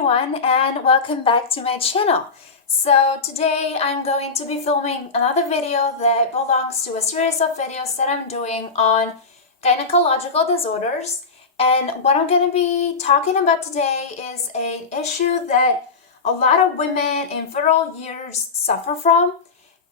everyone, and welcome back to my channel. So today I'm going to be filming another video that belongs to a series of videos that I'm doing on gynecological disorders. And what I'm going to be talking about today is an issue that a lot of women in fertile years suffer from,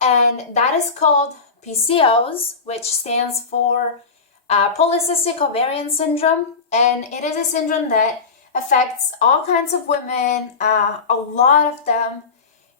and that is called PCOS, which stands for polycystic ovarian syndrome, and it is a syndrome that affects all kinds of women, a lot of them.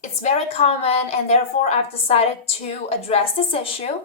It's very common, and therefore I've decided to address this issue.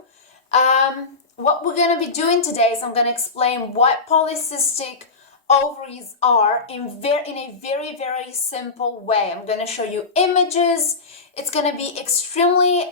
What we're going to be doing today is I'm going to explain what polycystic ovaries are in a very, very simple way. I'm going to show you images. It's going to be extremely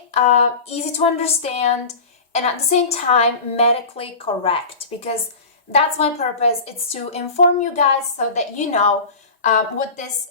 easy to understand and at the same time medically correct, because that's my purpose. It's to inform you guys so that you know what this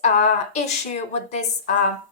issue, what this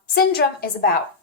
syndrome is about.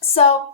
So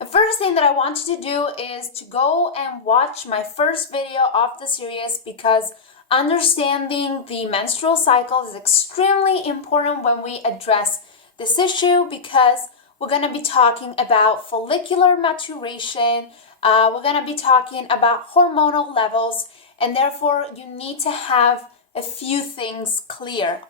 the first thing that I want you to do is to go and watch my first video of the series, because understanding the menstrual cycle is extremely important when we address this issue, because we're going to be talking about follicular maturation, we're going to be talking about hormonal levels, and therefore you need to have a few things clear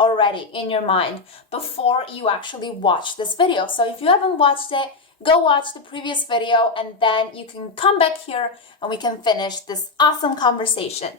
already in your mind before you actually watch this video. So if you haven't watched it, go watch the previous video, and then you can come back here and we can finish this awesome conversation.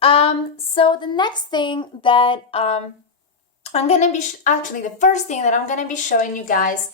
So the next thing that I'm going to be, the first thing that I'm going to be showing you guys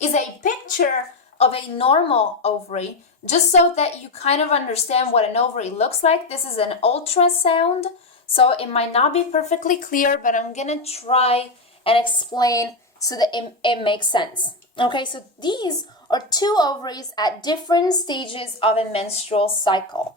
is a picture of a normal ovary, just so that you kind of understand what an ovary looks like. This is an ultrasound, so it might not be perfectly clear, but I'm going to try and explain so that it makes sense. Okay, so these are two ovaries at different stages of a menstrual cycle.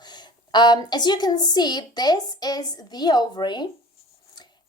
As you can see, this is the ovary,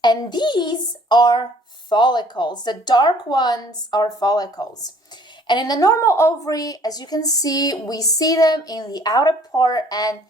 and these are follicles. The dark ones are follicles. And in the normal ovary, as you can see, we see them in the outer part, and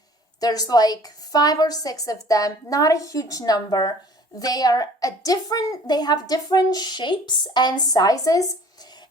there's like 5 or 6 of them, not a huge number. They have different shapes and sizes.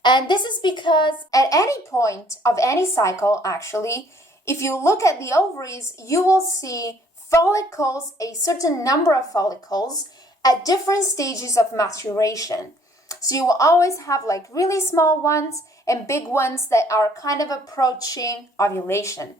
And this is because at any point of any cycle, actually, if you look at the ovaries, you will see follicles, a certain number of follicles at different stages of maturation. So you will always have like really small ones and big ones that are kind of approaching ovulation.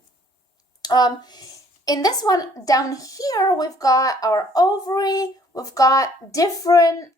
In this one down here, we've got our ovary, we've got different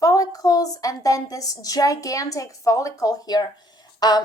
follicles, and then this gigantic follicle here,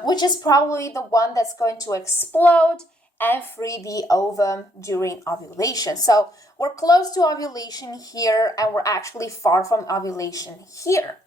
which is probably the one that's going to explode and free the ovum during ovulation. So we're close to ovulation here, and we're actually far from ovulation here.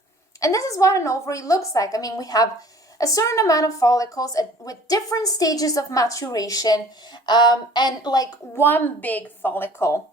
And this is what an ovary looks like. I mean, we have a certain amount of follicles with different stages of maturation, and like one big follicle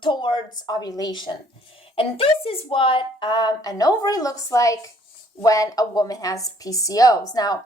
towards ovulation. And this is what an ovary looks like when a woman has PCOS. Now,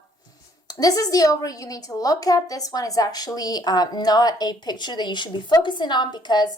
this is the ovary you need to look at. This one is actually not a picture that you should be focusing on, because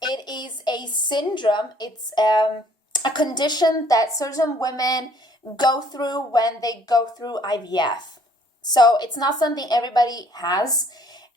it is a syndrome. It's a condition that certain women go through when they go through IVF. So it's not something everybody has,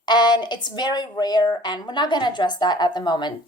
and it's very rare, and we're not going to address that at the moment.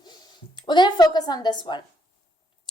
We're going to focus on this one.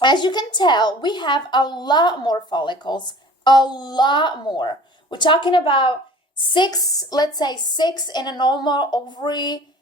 As you can tell, we have a lot more follicles, a lot more. We're talking about 6, let's say 6 in a normal ovary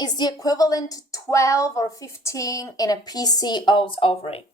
is the equivalent to 12 or 15 in a PCOS ovary.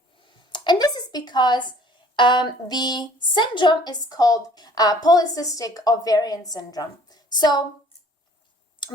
And this is because the syndrome is called polycystic ovarian syndrome. So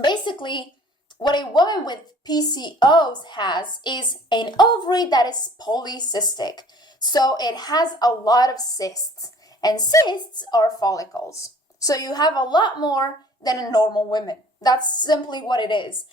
basically, what a woman with PCOS has is an ovary that is polycystic. So it has a lot of cysts, and cysts are follicles. So you have a lot more than a normal woman. That's simply what it is.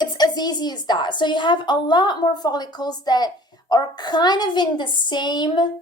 It's as easy as that. So you have a lot more follicles that are kind of in the same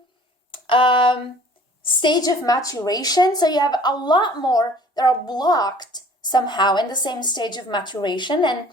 stage of maturation. So you have a lot more that are blocked somehow in the same stage of maturation. And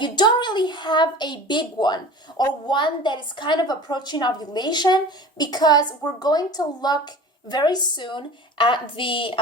you don't really have a big one or one that is kind of approaching ovulation, because we're going to look very soon at the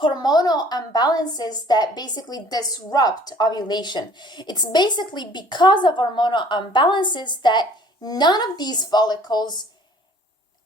hormonal imbalances that basically disrupt ovulation. It's basically because of hormonal imbalances that none of these follicles,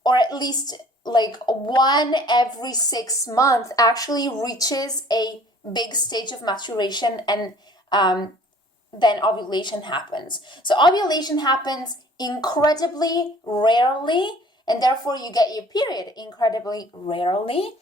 or at least like one every 6 months, actually reaches a big stage of maturation, and then ovulation happens. So ovulation happens incredibly rarely, and therefore you get your period incredibly rarely.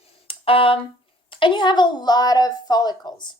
And you have a lot of follicles.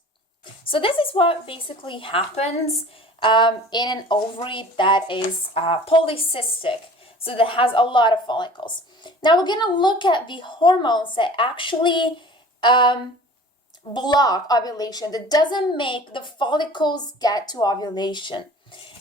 So this is what basically happens in an ovary that is polycystic, so that has a lot of follicles. Now we're going to look at the hormones that actually block ovulation, that doesn't make the follicles get to ovulation.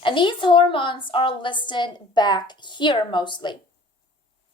And these hormones are listed back here mostly.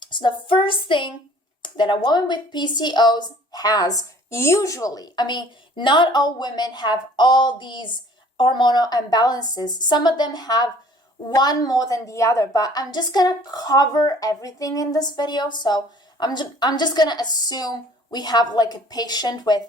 So the first thing that a woman with PCOS has, usually, I mean, not all women have all these hormonal imbalances. Some of them have one more than the other, but I'm just gonna cover everything in this video. So I'm just gonna assume we have like a patient with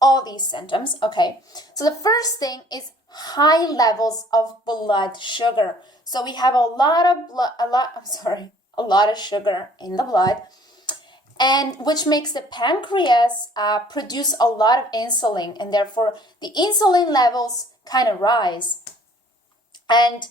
all these symptoms. Okay, so the first thing is high levels of blood sugar. So we have a lot of sugar in the blood, and which makes the pancreas produce a lot of insulin, and therefore the insulin levels kind of rise. And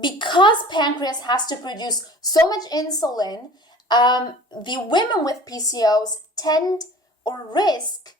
because pancreas has to produce so much insulin, the women with PCOS tend or risk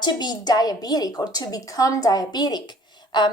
to be diabetic or to become diabetic.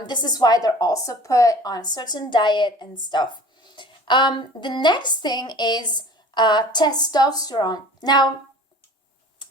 This is why they're also put on a certain diet and stuff. The next thing is testosterone. Now,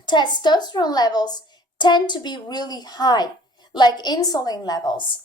testosterone levels tend to be really high, like insulin levels.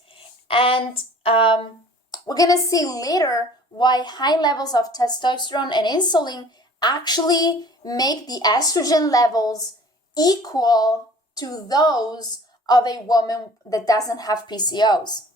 And we're going to see later why high levels of testosterone and insulin actually make the estrogen levels equal to those of a woman that doesn't have PCOS.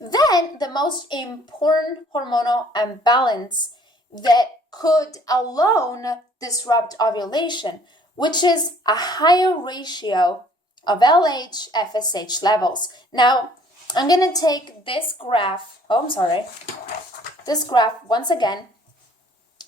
Then the most important hormonal imbalance that could alone disrupt ovulation, which is a higher ratio of LH, FSH levels. Now, I'm going to take this graph, this graph once again.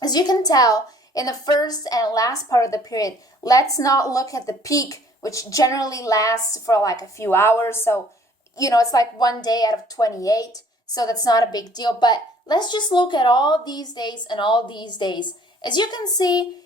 As you can tell, in the first and last part of the period, let's not look at the peak, which generally lasts for like a few hours. So, it's like 1 day out of 28. So that's not a big deal. But let's just look at all these days and all these days. As you can see,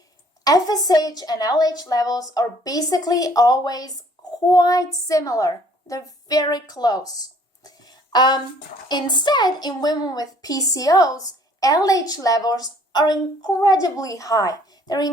FSH and LH levels are basically always quite similar. They're very close. Instead, in women with PCOS, LH levels are incredibly high. They're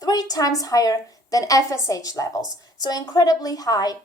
3 times higher than FSH levels. So incredibly high.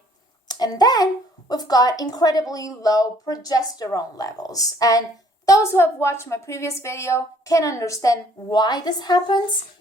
And then we've got incredibly low progesterone levels. And those who have watched my previous video can understand why this happens.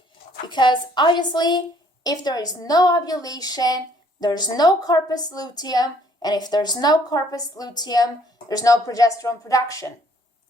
Because obviously, if there is no ovulation, there's no corpus luteum. And if there's no corpus luteum, there's no progesterone production.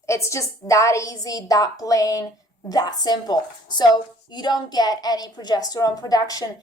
It's just that easy, that plain, that simple. So you don't get any progesterone production.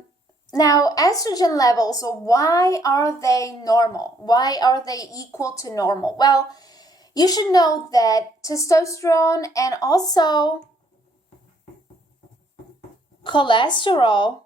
Now, estrogen levels, so why are they normal? Why are they equal to normal? Well, you should know that testosterone and also cholesterol,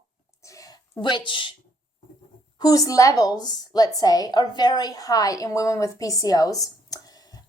whose levels, let's say, are very high in women with PCOS,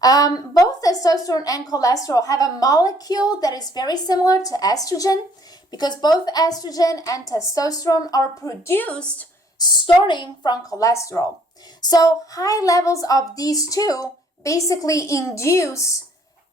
both testosterone and cholesterol have a molecule that is very similar to estrogen, because both estrogen and testosterone are produced starting from cholesterol. So high levels of these two basically induce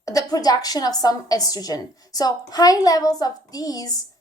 the production of some estrogen. So high levels of these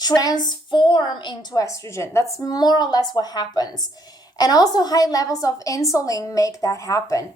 transform into estrogen. That's more or less what happens. And also high levels of insulin make that happen,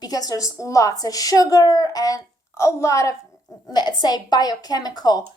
because there's lots of sugar and a lot of, let's say, biochemical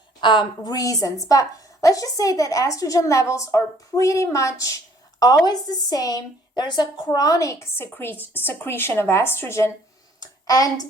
reasons. But let's just say that estrogen levels are pretty much always the same. there's a chronic secretion of estrogen. And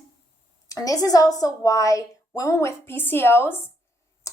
this is also why women with PCOS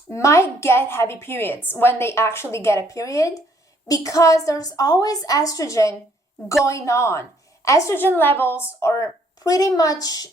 might get heavy periods when they actually get a period, because there's always estrogen going on. Estrogen levels are pretty much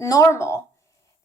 normal,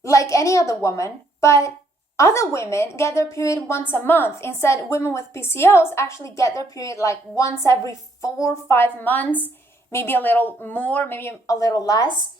like any other woman, but other women get their period once a month. Instead, women with PCOS actually get their period like once every 4 or 5 months, maybe a little more, maybe a little less.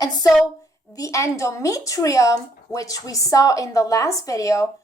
And so the endometrium, which we saw in the last video,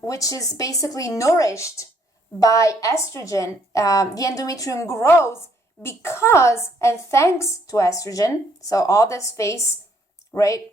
which is basically nourished by estrogen, the endometrium grows because and thanks to estrogen. So all this phase, right?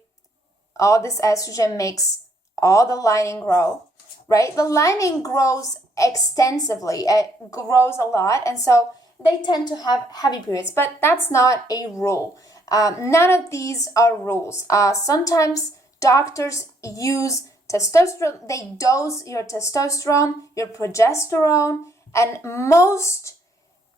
All this estrogen makes all the lining grow, right? The lining grows extensively. It grows a lot. And so they tend to have heavy periods, but that's not a rule. None of these are rules. Sometimes doctors use testosterone, they dose your testosterone, your progesterone, and most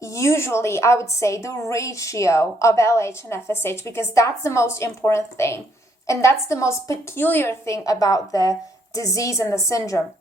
usually, I would say, the ratio of LH and FSH, because that's the most important thing. And that's the most peculiar thing about the disease and the syndrome.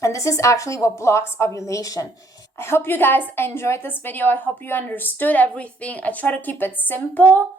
And this is actually what blocks ovulation. I hope you guys enjoyed this video. I hope you understood everything. I try to keep it simple.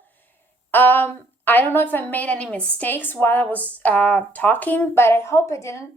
I don't know if I made any mistakes while I was talking, but I hope I didn't.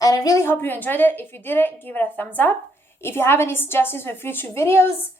And I really hope you enjoyed it. If you did it, give it a thumbs up. If you have any suggestions for future videos,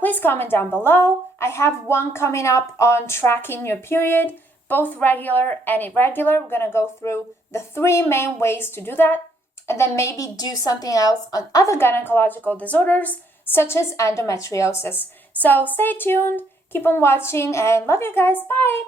please comment down below. I have one coming up on tracking your period, both regular and irregular. We're going to go through the 3 main ways to do that, and then maybe do something else on other gynecological disorders, such as endometriosis. So stay tuned, keep on watching, and love you guys. Bye!